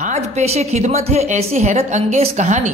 आज पेशे खिदमत है ऐसी हैरत अंगेज कहानी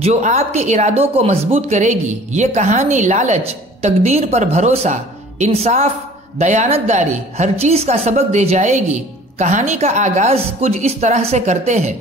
जो आपके इरादों को मजबूत करेगी। ये कहानी लालच, तकदीर पर भरोसा, इंसाफ, दयानतदारी हर चीज का सबक दे जाएगी। कहानी का आगाज कुछ इस तरह से करते हैं।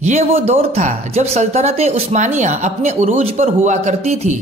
ये वो दौर था जब सल्तनत उस्मानिया अपने उरूज पर हुआ करती थी।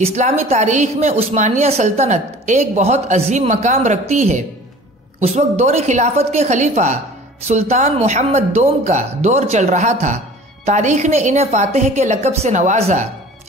इस्लामी तारीख में उस्मानिया सल्तनत एक बहुत अजीम मकाम रखती है। उस वक्त दौर खिलाफत के खलीफा सुल्तान मोहम्मद दोम का दौर चल रहा था। तारीख ने इन्हें फातिह के लक़ब से नवाजा।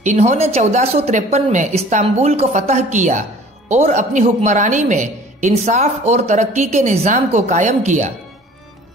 इन्होंने 1453 में इस्तांबुल को फतह किया और अपनी हुक्मरानी में इंसाफ और तरक्की के निज़ाम को कायम किया।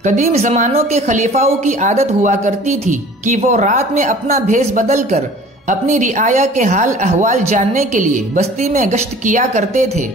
कदीम जमानों के खलीफाओं की आदत हुआ करती थी कि वो रात में अपना भेष बदल कर अपनी रियाया के हाल अहवाल जानने के लिए बस्ती में गश्त किया करते थे।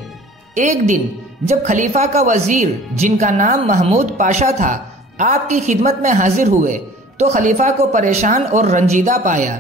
एक दिन जब खलीफा का वजीर, जिनका नाम महमूद पाशा था, आपकी खिदमत में हाजिर हुए तो खलीफा को परेशान और रंजीदा पाया।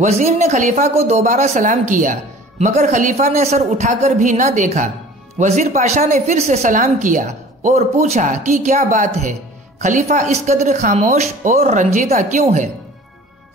वजीर ने खलीफा को दोबारा सलाम किया मगर खलीफा ने सर उठाकर भी न देखा। वजीर पाशा ने फिर से सलाम किया और पूछा कि क्या बात है, खलीफा इस कदर खामोश और रंजीदा क्यों है।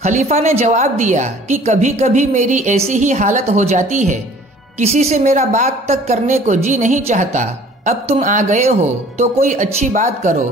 खलीफा ने जवाब दिया कि कभी कभी मेरी ऐसी ही हालत हो जाती है, किसी से मेरा बात तक करने को जी नहीं चाहता। अब तुम आ गए हो तो कोई अच्छी बात करो।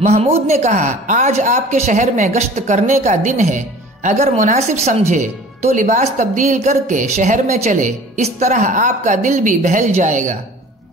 महमूद ने कहा, आज आपके शहर में गश्त करने का दिन है, अगर मुनासिब समझे तो लिबास तब्दील करके शहर में चले, इस तरह आपका दिल भी बहल जाएगा।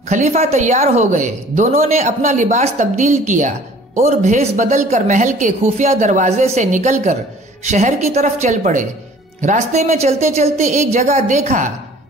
खलीफा तैयार हो गए। दोनों ने अपना लिबास तब्दील किया और भेष बदल कर महल के खुफिया दरवाजे से निकलकर शहर की तरफ चल पड़े। रास्ते में चलते चलते एक जगह देखा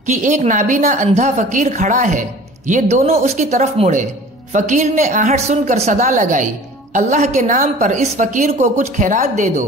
कि एक नाबीना अंधा फकीर खड़ा है। ये दोनों उसकी तरफ मुड़े। फकीर ने आहट सुनकर सदा लगाई, अल्लाह के नाम पर इस फकीर को कुछ खैरात दे दो।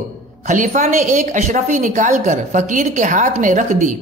खलीफा ने एक अशरफी निकालकर फकीर के हाथ में रख दी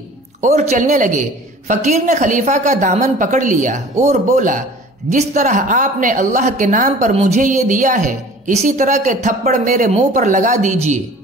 और चलने लगे। फकीर ने खलीफा का दामन पकड़ लिया और बोला, जिस तरह आपने अल्लाह के नाम पर मुझे ये दिया है, इसी तरह के थप्पड़ मेरे मुंह पर लगा दीजिए।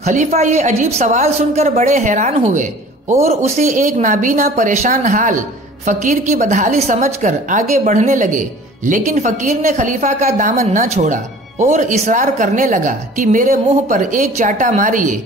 खलीफा ये अजीब सवाल सुनकर बड़े हैरान हुए और उसे एक नाबीना परेशान हाल फकीर की बदहाली समझकर आगे बढ़ने लगे। लेकिन फकीर ने खलीफा का दामन न छोड़ा और इसरार करने लगा कि मेरे मुंह पर एक चाटा मारिए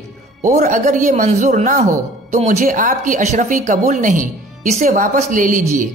और अगर ये मंजूर ना हो तो मुझे आपकी अशरफी कबूल नहीं, इसे वापस ले लीजिए।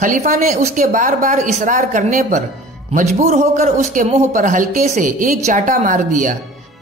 खलीफा ने उसके बार बार इसरार करने पर मजबूर होकर उसके मुंह पर हल्के से एक चाटा मार दिया।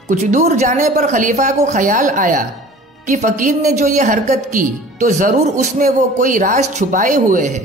कुछ दूर जाने पर खलीफा को ख्याल आया कि फकीर ने जो ये हरकत की तो जरूर उसमें वो कोई राज छुपाए हुए है।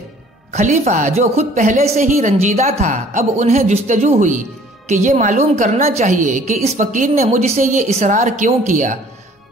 खलीफा जो खुद पहले से ही रंजीदा था, अब उन्हें जुस्तजू हुई कि ये मालूम करना चाहिए कि इस फकीर ने मुझसे ये इसरार क्यों किया।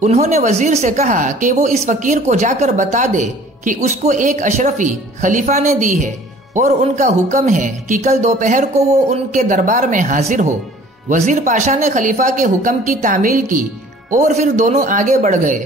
उन्होंने वजीर से कहा कि वो इस फकीर को जाकर बता दे कि उसको एक अशरफी खलीफा ने दी है और उनका हुक्म है कि कल दोपहर को वो उनके दरबार में हाजिर हो। वजीर पाशा ने खलीफा के हुक्म की तामील की और फिर दोनों आगे बढ़ गए।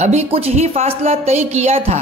अभी कुछ ही फासला तय किया था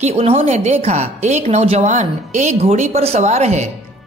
कि उन्होंने देखा एक नौजवान एक घोड़ी पर सवार है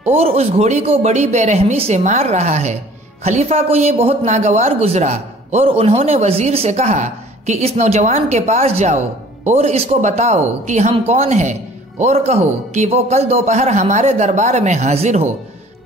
और उस घोड़ी को बड़ी बेरहमी से मार रहा है। खलीफा को ये बहुत नागवार गुजरा और उन्होंने वजीर से कहा कि इस नौजवान के पास जाओ और इसको बताओ कि हम कौन हैं और कहो कि वो कल दोपहर हमारे दरबार में हाजिर हो।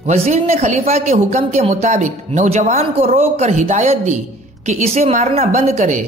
वजीर ने खलीफा के हुक्म के मुताबिक नौजवान को रोक कर हिदायत दी कि इसे मारना बंद करे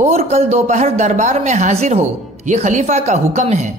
और कल दोपहर दरबार में हाजिर हो, ये खलीफा का हुक्म है।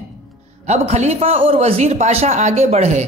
अब खलीफा और वजीर पाशा आगे बढ़े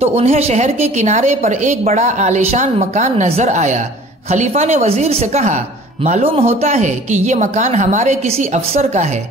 तो उन्हें शहर के किनारे पर एक बड़ा आलीशान मकान नजर आया। खलीफा ने वजीर से कहा, मालूम होता है कि ये मकान हमारे किसी अफसर का है,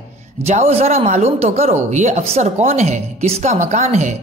जाओ जरा मालूम तो करो ये अफसर कौन है, किसका मकान है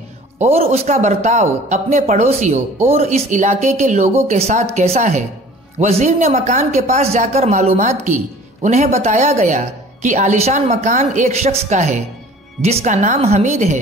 और उसका बर्ताव अपने पड़ोसियों और इस इलाके के लोगों के साथ कैसा है। वजीर ने मकान के पास जाकर मालूमात की। उन्हें बताया गया कि आलीशान मकान एक शख्स का है जिसका नाम हमीद है।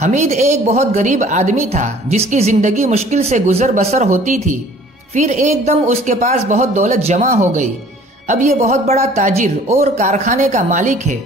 हमीद एक बहुत गरीब आदमी था जिसकी जिंदगी मुश्किल से गुजर बसर होती थी। फिर एकदम उसके पास बहुत दौलत जमा हो गई। अब ये बहुत बड़ा ताजिर और कारखाने का मालिक है।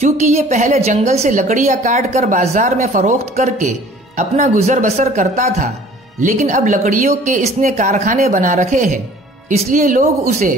क्योंकि ये पहले जंगल से लकड़ियां काट कर बाजार में फरोख्त करके अपना गुजर बसर करता था, लेकिन अब लकड़ियों के इसने कारखाने बना रखे हैं, इसलिए लोग उसे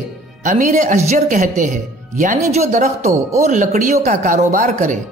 अमीर अशजर कहते हैं, यानी जो दरख्तों और लकड़ियों का कारोबार करे।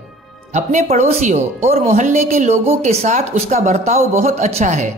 अपने पड़ोसियों और मोहल्ले के लोगों के साथ उसका बर्ताव बहुत अच्छा है।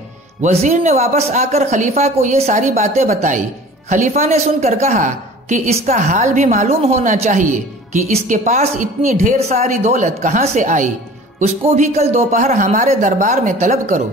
वजीर ने वापस आकर खलीफा को ये सारी बातें बताई। खलीफा ने सुनकर कहा कि इसका हाल भी मालूम होना चाहिए कि इसके पास इतनी ढेर सारी दौलत कहाँ से आई। उसको भी कल दोपहर हमारे दरबार में तलब करो।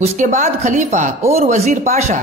उसके बाद खलीफा और वजीर पाशा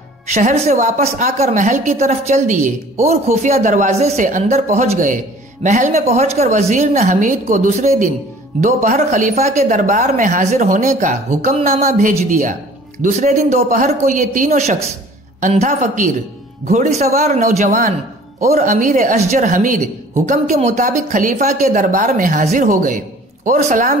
शहर से वापस आकर महल की तरफ चल दिए और खुफिया दरवाजे से अंदर पहुंच गए। महल में पहुंचकर वजीर ने हमीद को दूसरे दिन दोपहर खलीफा के दरबार में हाजिर होने का हुक्मनामा भेज दिया। दूसरे दिन दोपहर को ये तीनों शख्स, अंधा फकीर, घोड़ीसवार नौजवान और अमीर अशजर हमीद, हुक्म के मुताबिक खलीफा के दरबार में हाजिर हो गए और सलाम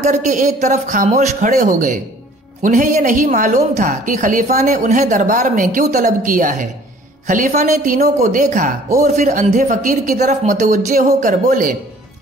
करके एक तरफ खामोश खड़े हो गए। उन्हें यह नहीं मालूम था कि खलीफा ने उन्हें दरबार में क्यों तलब किया है। खलीफा ने तीनों को देखा और फिर अंधे फकीर की तरफ मुतवज्जे होकर बोले,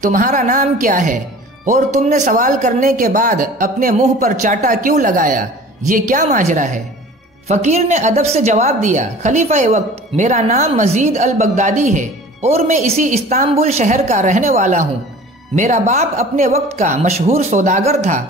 तुम्हारा नाम क्या है और तुमने सवाल करने के बाद अपने मुंह पर चाटा क्यों लगाया? ये क्या माजरा है? फकीर ने अदब से जवाब दिया, खलीफा वक्त, मेरा नाम मजीद अल बगदादी है और मैं इसी इस्तांबुल शहर का रहने वाला हूँ। मेरा बाप अपने वक्त का मशहूर सौदागर था।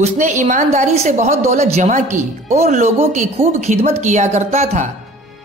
उसने ईमानदारी से बहुत दौलत जमा की और लोगों की खूब खिदमत किया करता था।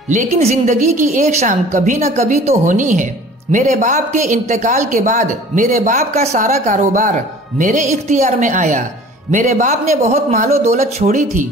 लेकिन जिंदगी की एक शाम कभी न कभी तो होनी है। मेरे बाप के इंतकाल के बाद मेरे बाप का सारा कारोबार मेरे इख्तियार में आया। मेरे बाप ने बहुत मालो दौलत छोड़ी थी,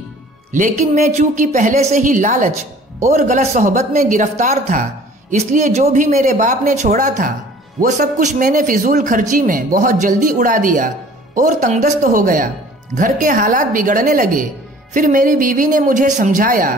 लेकिन मैं चूंकि पहले से ही लालच और गलत सोहबत में गिरफ्तार था, इसलिए जो भी मेरे बाप ने छोड़ा था वो सब कुछ मैंने फिजूल खर्ची में बहुत जल्दी उड़ा दिया और तंगदस्त हो गया। घर के हालात बिगड़ने लगे। फिर मेरी बीवी ने मुझे समझाया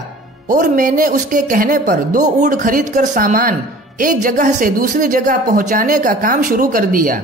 और मैंने उसके कहने पर 2 ऊँट खरीद कर सामान एक जगह से दूसरी जगह पहुंचाने का काम शुरू कर दिया।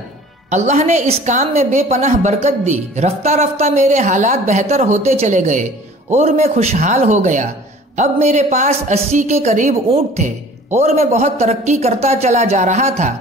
अल्लाह ने इस काम में बेपनाह बरकत दी। रफ्ता रफ्ता मेरे हालात बेहतर होते चले गए और मैं खुशहाल हो गया। अब मेरे पास 80 के करीब ऊँट थे और मैं बहुत तरक्की करता चला जा रहा था।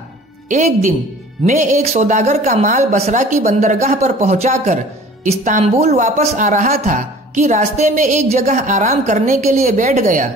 एक दिन मैं एक सौदागर का माल बसरा की बंदरगाह पर पहुंचाकर इस्तांबुल वापस आ रहा था कि रास्ते में एक जगह आराम करने के लिए बैठ गया।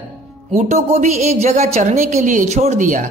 ऊँटों को भी एक जगह चरने के लिए छोड़ दिया।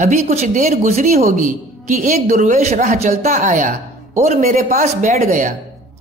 अभी कुछ देर गुजरी होगी कि एक दुर्वेश राह चलता आया और मेरे पास बैठ गया।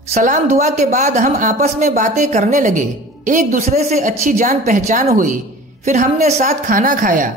सलाम दुआ के बाद हम आपस में बातें करने लगे। एक दूसरे से अच्छी जान पहचान हुई। फिर हमने साथ खाना खाया।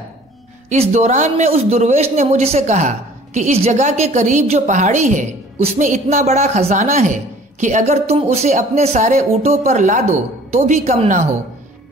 इस दौरान में उस दुर्वेश ने मुझसे कहा कि इस जगह के करीब जो पहाड़ी है उसमें इतना बड़ा खजाना है कि अगर तुम उसे अपने सारे ऊँटों पर ला दो तो भी कम ना हो।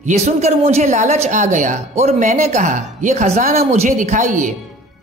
ये सुनकर मुझे लालच आ गया और मैंने कहा, ये खजाना मुझे दिखाइए।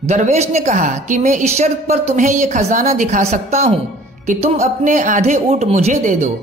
दरवेश ने कहा कि मैं इस शर्त पर तुम्हें ये खजाना दिखा सकता हूँ कि तुम अपने आधे ऊँट मुझे दे दो।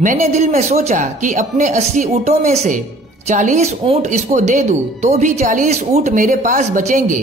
मैंने दिल में सोचा कि अपने 80 ऊँटों में से 40 ऊँट इसको दे दूं तो भी 40 ऊँट मेरे पास बचेंगे।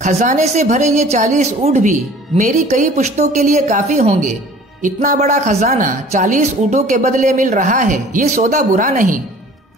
खजाने से भरे ये 40 ऊँट भी मेरी कई पुश्तों के लिए काफी होंगे। इतना बड़ा खजाना 40 ऊँटों के बदले मिल रहा है, ये सौदा बुरा नहीं।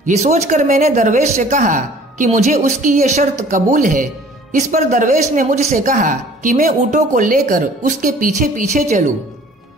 ये सोचकर मैंने दरवेश से कहा कि मुझे उसकी ये शर्त कबूल है। इस पर दरवेश ने मुझसे कहा कि मैं ऊँटों को लेकर उसके पीछे पीछे चलूं।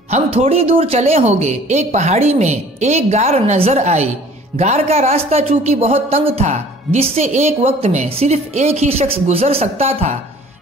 हम थोड़ी दूर चले होंगे, एक पहाड़ी में एक गार नजर आई। गार का रास्ता चूंकि बहुत तंग था, जिससे एक वक्त में सिर्फ एक ही शख्स गुजर सकता था,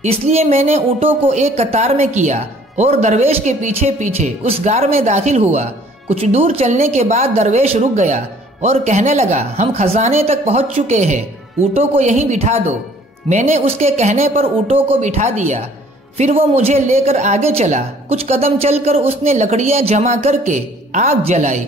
इसलिए मैंने ऊँटों को एक कतार में किया और दरवेश के पीछे पीछे उस गार में दाखिल हुआ। कुछ दूर चलने के बाद दरवेश रुक गया और कहने लगा, हम खजाने तक पहुंच चुके हैं, ऊँटों को यहीं बिठा दो। मैंने उसके कहने पर ऊँटों को बिठा दिया। फिर वो मुझे लेकर आगे चला। कुछ कदम चलकर उसने लकड़ियां जमा करके आग जलाई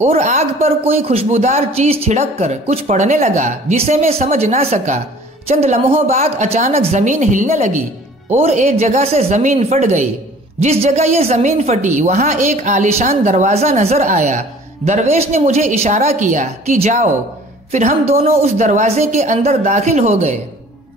और आग पर कोई खुशबूदार चीज छिड़क कर कुछ पड़ने लगा, जिसे मैं समझ ना सका। चंद लम्हों बाद अचानक जमीन हिलने लगी और एक जगह से जमीन फट गई। जिस जगह ये जमीन फटी वहां एक आलीशान दरवाजा नजर आया। दरवेश ने मुझे इशारा किया कि जाओ। फिर हम दोनों उस दरवाजे के अंदर दाखिल हो गए।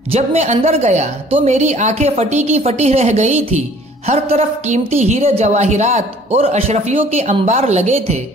जब मैं अंदर गया तो मेरी आंखें फटी की फटी रह गई थी। हर तरफ कीमती हीरे जवाहिरात और अशरफियों के अंबार लगे थे।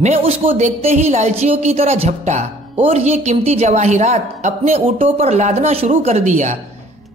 मैं उसको देखते ही लालचियों की तरह झपटा और ये कीमती जवाहिरात अपने ऊँटों पर लादना शुरू कर दिया।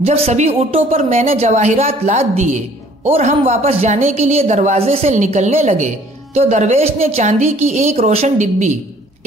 जब सभी ऊँटों पर मैंने जवाहिरात लाद दिए और हम वापस जाने के लिए दरवाजे से निकलने लगे तो दरवेश ने चांदी की एक रोशन डिब्बी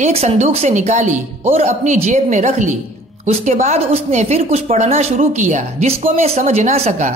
एक संदूक से निकाली और अपनी जेब में रख ली। उसके बाद उसने फिर कुछ पढ़ना शुरू किया, जिसको मैं समझ ना सका।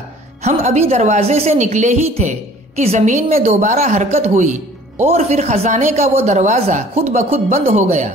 हम अभी दरवाजे से निकले ही थे कि जमीन में दोबारा हरकत हुई और फिर खजाने का वो दरवाजा खुद ब खुद बंद हो गया।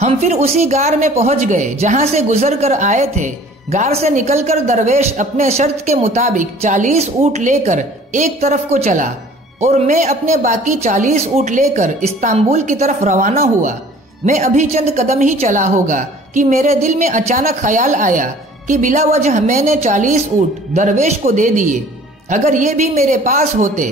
हम फिर उसी गार में पहुंच गए जहां से गुजर कर आए थे। गार से निकलकर दरवेश अपने शर्त के मुताबिक 40 ऊंट लेकर एक तरफ को चला और मैं अपने बाकी 40 ऊंट लेकर इस्तांबुल की तरफ रवाना हुआ। मैं अभी चंद कदम ही चला होगा कि मेरे दिल में अचानक ख्याल आया कि बिला वजह मैंने 40 ऊंट दरवेश को दे दिए। अगर ये भी मेरे पास होते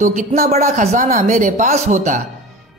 तो कितना बड़ा खजाना मेरे पास होता।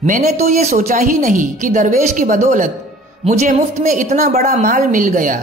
मैंने तो ये सोचा ही नहीं कि दरवेश की बदौलत मुझे मुफ्त में इतना बड़ा माल मिल गया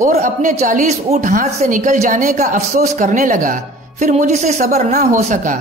और अपने 40 ऊंट हाथ से निकल जाने का अफसोस करने लगा। फिर मुझसे सब्र ना हो सका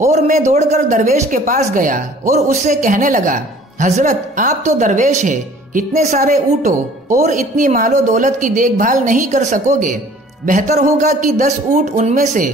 और मैं दौड़कर दरवेश के पास गया और उससे कहने लगा, हजरत आप तो दरवेश है, इतने सारे ऊँटों और इतनी मालो दौलत की देखभाल नहीं कर सकोगे। बेहतर होगा कि 10 ऊँट उनमें से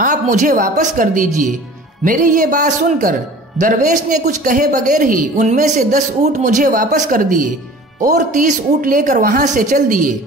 आप मुझे वापस कर दीजिए। मेरी ये बात सुनकर दरवेश ने कुछ कहे बगैर ही उनमें से 10 ऊँट मुझे वापस कर दिए और 30 ऊँट लेकर वहां से चल दिए।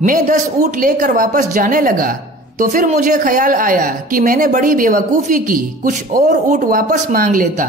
मैं 10 ऊँट लेकर वापस जाने लगा तो फिर मुझे ख्याल आया कि मैंने बड़ी बेवकूफ़ी की, कुछ और ऊँट वापस मांग लेता।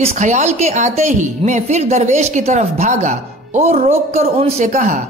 इस ख्याल के आते ही मैं फिर दरवेश की तरफ भागा और रोककर उनसे कहा,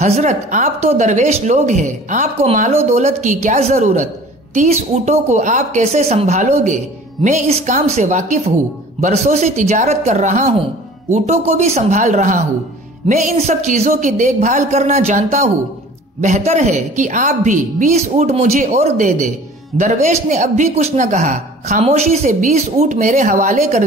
हजरत आप तो दरवेश लोग हैं, आपको मालो दौलत की क्या जरूरत? 30 ऊँटों को आप कैसे संभालोगे? मैं इस काम से वाकिफ हूँ, बरसों से तिजारत कर रहा हूँ, ऊँटों को भी संभाल रहा हूँ, मैं इन सब चीजों की देखभाल करना जानता हूँ। बेहतर है कि आप भी 20 ऊँट मुझे और दे दे। दरवेश ने अब भी कुछ न कहा, खामोशी से 20 ऊँट मेरे हवाले कर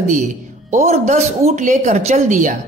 दिए और 10 ऊँट लेकर चल दिया।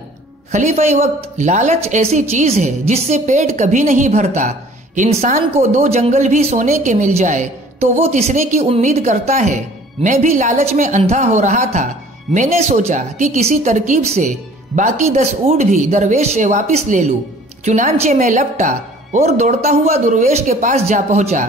खलीफा वक्त, लालच ऐसी चीज है जिससे पेट कभी नहीं भरता। इंसान को 2 जंगल भी सोने के मिल जाए तो वो तीसरे की उम्मीद करता है। मैं भी लालच में अंधा हो रहा था। मैंने सोचा कि किसी तरकीब से बाकी 10 ऊँट भी दरवेश से वापस ले लूं। चुनांचे मैं लपटा और दौड़ता हुआ दरवेश के पास जा पहुंचा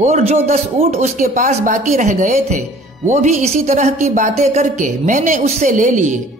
और जो 10 ऊँट उसके पास बाकी रह गए थे वो भी इसी तरह की बातें करके मैंने उससे ले लिए।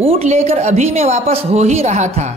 ऊँट लेकर अभी मैं वापस हो ही रहा था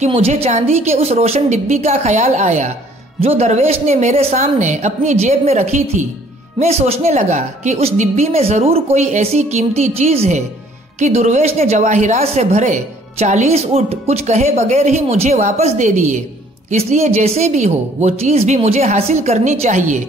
कि मुझे चांदी के उस रोशन डिब्बी का ख्याल आया जो दरवेश ने मेरे सामने अपनी जेब में रखी थी। मैं सोचने लगा कि उस डिब्बी में जरूर कोई ऐसी कीमती चीज है कि दरवेश ने जवाहिरात से भरे 40 ऊँट कुछ कहे बगैर ही मुझे वापस दे दिए। इसलिए जैसे भी हो वो चीज भी मुझे हासिल करनी चाहिए।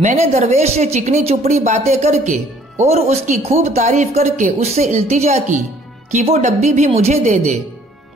मैंने दरवेश से चिकनी चुपड़ी बातें करके और उसकी खूब तारीफ करके उससे इल्तिजा की कि वो डब्बी भी मुझे दे दे,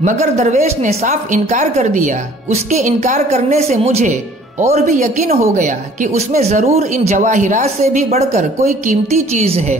मगर दरवेश ने साफ इनकार कर दिया। उसके इनकार करने से मुझे और भी यकीन हो गया कि उसमें जरूर इन जवाहिरात से भी बढ़कर कोई कीमती चीज है।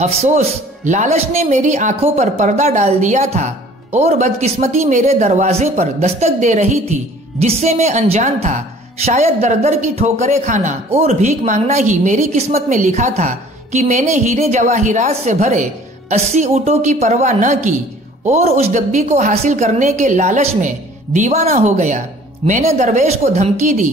अफसोस, लालच ने मेरी आंखों पर पर्दा डाल दिया था और बदकिस्मती मेरे दरवाजे पर दस्तक दे रही थी जिससे मैं अनजान था। शायद दर दर की ठोकरें खाना और भीख मांगना ही मेरी किस्मत में लिखा था कि मैंने हीरे जवाहिरात से भरे 80 ऊँटों की परवाह न की और उस डब्बी को हासिल करने के लालच में दीवाना हो गया। मैंने दरवेश को धमकी दी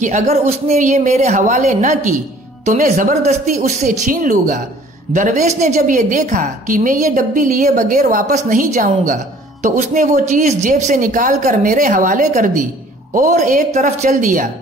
कि अगर उसने ये मेरे हवाले न की तो मैं जबरदस्ती उससे छीन लूंगा। दरवेश ने जब ये देखा कि मैं ये डब्बी लिए बगैर वापस नहीं जाऊंगा तो उसने वो चीज जेब से निकाल कर मेरे हवाले कर दी और एक तरफ चल दिया।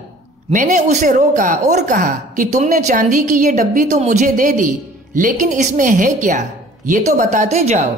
मैंने उसे रोका और कहा कि तुमने चांदी की ये डब्बी तो मुझे दे दी, लेकिन इसमें है क्या, ये तो बताते जाओ।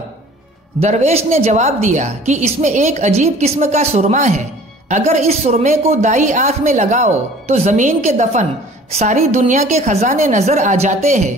दरवेश ने जवाब दिया कि इसमें एक अजीब किस्म का सुरमा है। अगर इस सुरमे को दाई आंख में लगाओ तो जमीन के दफन सारी दुनिया के खजाने नजर आ जाते हैं।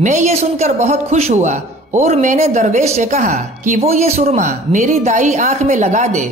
मैं ये सुनकर बहुत खुश हुआ और मैंने दरवेश से कहा कि वो ये सुरमा मेरी दाई आंख में लगा दे।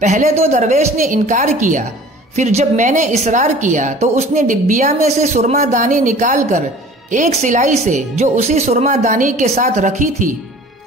पहले तो दरवेश ने इनकार किया, फिर जब मैंने इसरार किया तो उसने डिब्बिया में से सुरमा दानी निकाल कर एक सिलाई से जो उसी सुरमा दानी के साथ रखी थी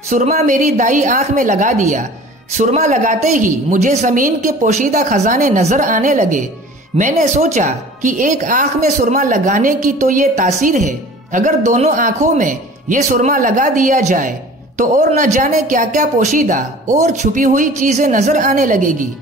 सुरमा मेरी दाई आंख में लगा दिया। सुरमा लगाते ही मुझे जमीन के पोशीदा खजाने नजर आने लगे। मैंने सोचा कि एक आंख में सुरमा लगाने की तो ये तासीर है, अगर दोनों आंखों में ये सुरमा लगा दिया जाए तो और न जाने क्या क्या पोशीदा और छुपी हुई चीजें नजर आने लगेगी।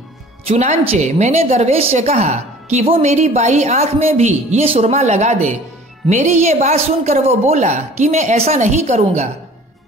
चुनांचे मैंने दरवेश से कहा कि वो मेरी बाई आंख में भी ये सुरमा लगा दे। मेरी ये बात सुनकर वो बोला कि मैं ऐसा नहीं करूंगा,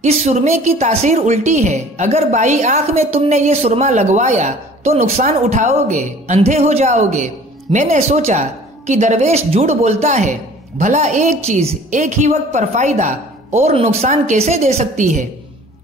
इस सुरमे की तासीर उल्टी है। अगर बाई आंख में तुमने ये सुरमा लगवाया तो नुकसान उठाओगे, अंधे हो जाओगे। मैंने सोचा कि दरवेश झूठ बोलता है, भला एक चीज एक ही वक्त पर फायदा और नुकसान कैसे दे सकती है।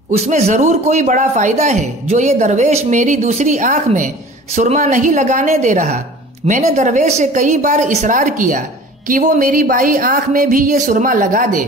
उसमें जरूर कोई बड़ा फायदा है जो ये दरवेश मेरी दूसरी आंख में सुरमा नहीं लगाने दे रहा। मैंने दरवेश से कई बार इसरार किया कि वो मेरी बाई आंख में भी ये सुरमा लगा दे।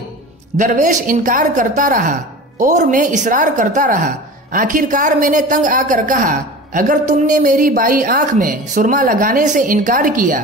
दरवेश इनकार करता रहा और मैं इसरार करता रहा। आखिरकार मैंने तंग आकर कहा, अगर तुमने मेरी बाई आंख में सुरमा लगाने से इनकार किया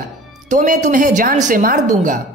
तो मैं तुम्हें जान से मार दूंगा।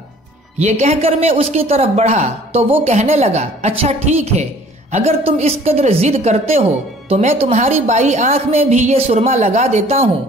ये कहकर मैं उसकी तरफ बढ़ा तो वो कहने लगा, अच्छा ठीक है, अगर तुम इस कदर जिद करते हो तो मैं तुम्हारी बाई आंख में भी ये सुरमा लगा देता हूँ,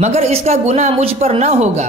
मगर इसका गुनाह मुझ पर न होगा।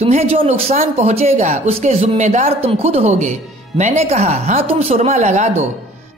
तुम्हें जो नुकसान पहुंचेगा उसके जिम्मेदार तुम खुद होगे। मैंने कहा, हाँ तुम सुरमा लगा दो।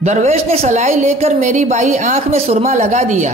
दरवेश ने सलाई लेकर मेरी बाई आंख में सुरमा लगा दिया।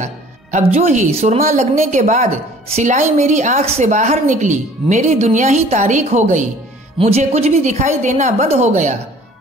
अब जो ही सुरमा लगने के बाद सिलाई मेरी आंख से बाहर निकली, मेरी दुनिया ही तारीक हो गई। मुझे कुछ भी दिखाई देना बंद हो गया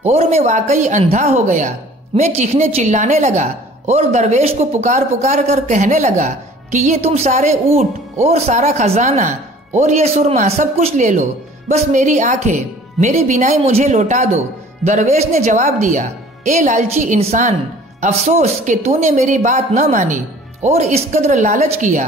और मैं वाकई अंधा हो गया। मैं चीखने चिल्लाने लगा और दरवेश को पुकार पुकार कर कहने लगा कि ये तुम सारे ऊंट और सारा खजाना और ये सुरमा सब कुछ ले लो, बस मेरी आंखें, मेरी बिनाई मुझे लौटा दो। दरवेश ने जवाब दिया, ए लालची इंसान, अफसोस कि तूने मेरी बात न मानी और इस कदर लालच किया।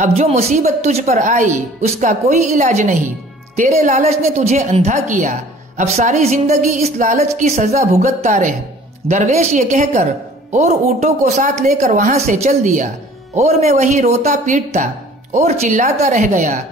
अब जो मुसीबत तुझ पर आई उसका कोई इलाज नहीं। तेरे लालच ने तुझे अंधा किया। अब सारी जिंदगी इस लालच की सजा भुगतता रह। दरवेश ये कहकर और ऊँटों को साथ लेकर वहां से चल दिया और मैं वही रोता पीटता और चिल्लाता रह गया।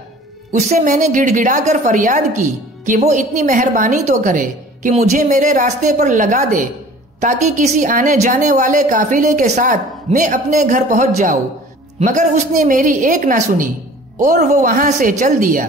उससे मैंने गिड़गिड़ाकर फरियाद की कि वो इतनी मेहरबानी तो करे कि मुझे मेरे रास्ते पर लगा दे ताकि किसी आने जाने वाले काफिले के साथ मैं अपने घर पहुंच जाऊं। मगर उसने मेरी एक ना सुनी और वो वहां से चल दिया।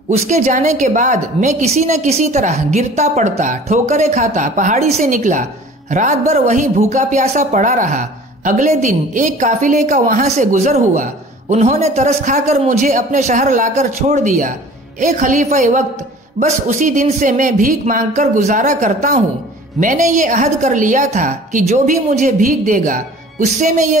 उसके जाने के बाद मैं किसी न किसी तरह गिरता पड़ता, ठोकरें खाता पहाड़ी से निकला। रात भर वही भूखा प्यासा पड़ा रहा। अगले दिन एक काफिले का वहां से गुजर हुआ। उन्होंने तरस खाकर मुझे अपने शहर लाकर छोड़ दिया। एक खलीफा वक्त, बस उसी दिन से मैं भीख मांगकर गुजारा करता हूँ। मैंने ये अहद कर लिया था कि जो भी मुझे भीख देगा उससे मैं ये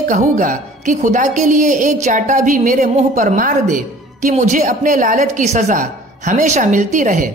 कहूँगा कि खुदा के लिए एक चाटा भी मेरे मुंह पर मार दे कि मुझे अपने लालच की सजा हमेशा मिलती रहे।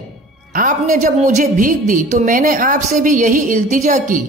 आपने जब मुझे भीख दी तो मैंने आपसे भी यही इल्तिजा की,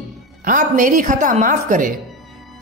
आप मेरी खता माफ करे।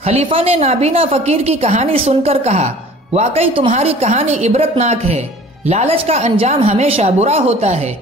खलीफा ने नाबीना फकीर की कहानी सुनकर कहा, वाकई तुम्हारी कहानी इबरतनाक है। लालच का अंजाम हमेशा बुरा होता है।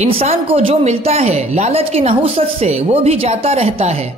इंसान को जो मिलता है लालच की नहुसत से वो भी जाता रहता है।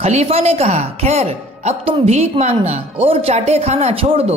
खलीफा ने कहा, खैर अब तुम भीख मांगना और चाटे खाना छोड़ दो।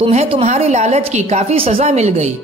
तुम्हें तुम्हारी लालच की काफी सजा मिल गई।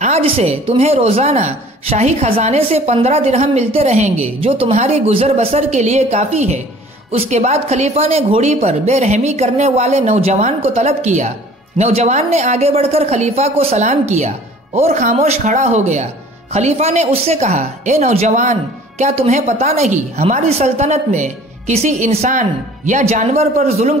आज से तुम्हें रोजाना शाही खजाने से 15 दिरहम मिलते रहेंगे, जो तुम्हारी गुजर बसर के लिए काफी है। उसके बाद खलीफा ने घोड़ी पर बेरहमी करने वाले नौजवान को तलब किया। नौजवान ने आगे बढ़कर खलीफा को सलाम किया और खामोश खड़ा हो गया। खलीफा ने उससे कहा, ए नौजवान, क्या तुम्हें पता नहीं हमारी सल्तनत में किसी इंसान या जानवर पर जुल्म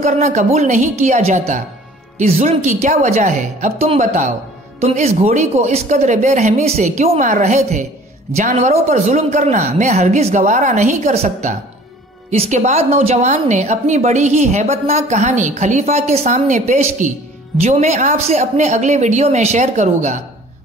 करना कबूल नहीं किया जाता। इस जुल्म की क्या वजह है, अब तुम बताओ। तुम इस घोड़ी को इस कदर बेरहमी से क्यों मार रहे थे? जानवरों पर जुल्म करना मैं हरगिज गवारा नहीं कर सकता। इसके बाद नौजवान ने अपनी बड़ी ही हैबतनाक कहानी खलीफा के सामने पेश की, जो मैं आपसे अपने अगले वीडियो में शेयर करूंगा।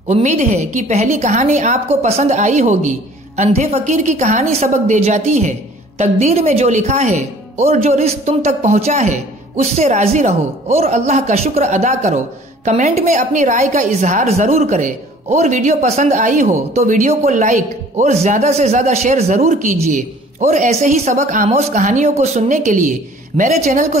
उम्मीद है कि पहली कहानी आपको पसंद आई होगी। अंधे फकीर की कहानी सबक दे जाती है। तकदीर में जो लिखा है और जो रिस्क तुम तक पहुंचा है उससे राजी रहो और अल्लाह का शुक्र अदा करो। कमेंट में अपनी राय का इजहार जरूर करें और वीडियो पसंद आई हो तो वीडियो को लाइक और ज्यादा से ज्यादा शेयर जरूर कीजिए। और ऐसे ही सबक आमोज कहानियों को सुनने के लिए मेरे चैनल को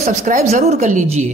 सब्सक्राइब जरूर कर लीजिए।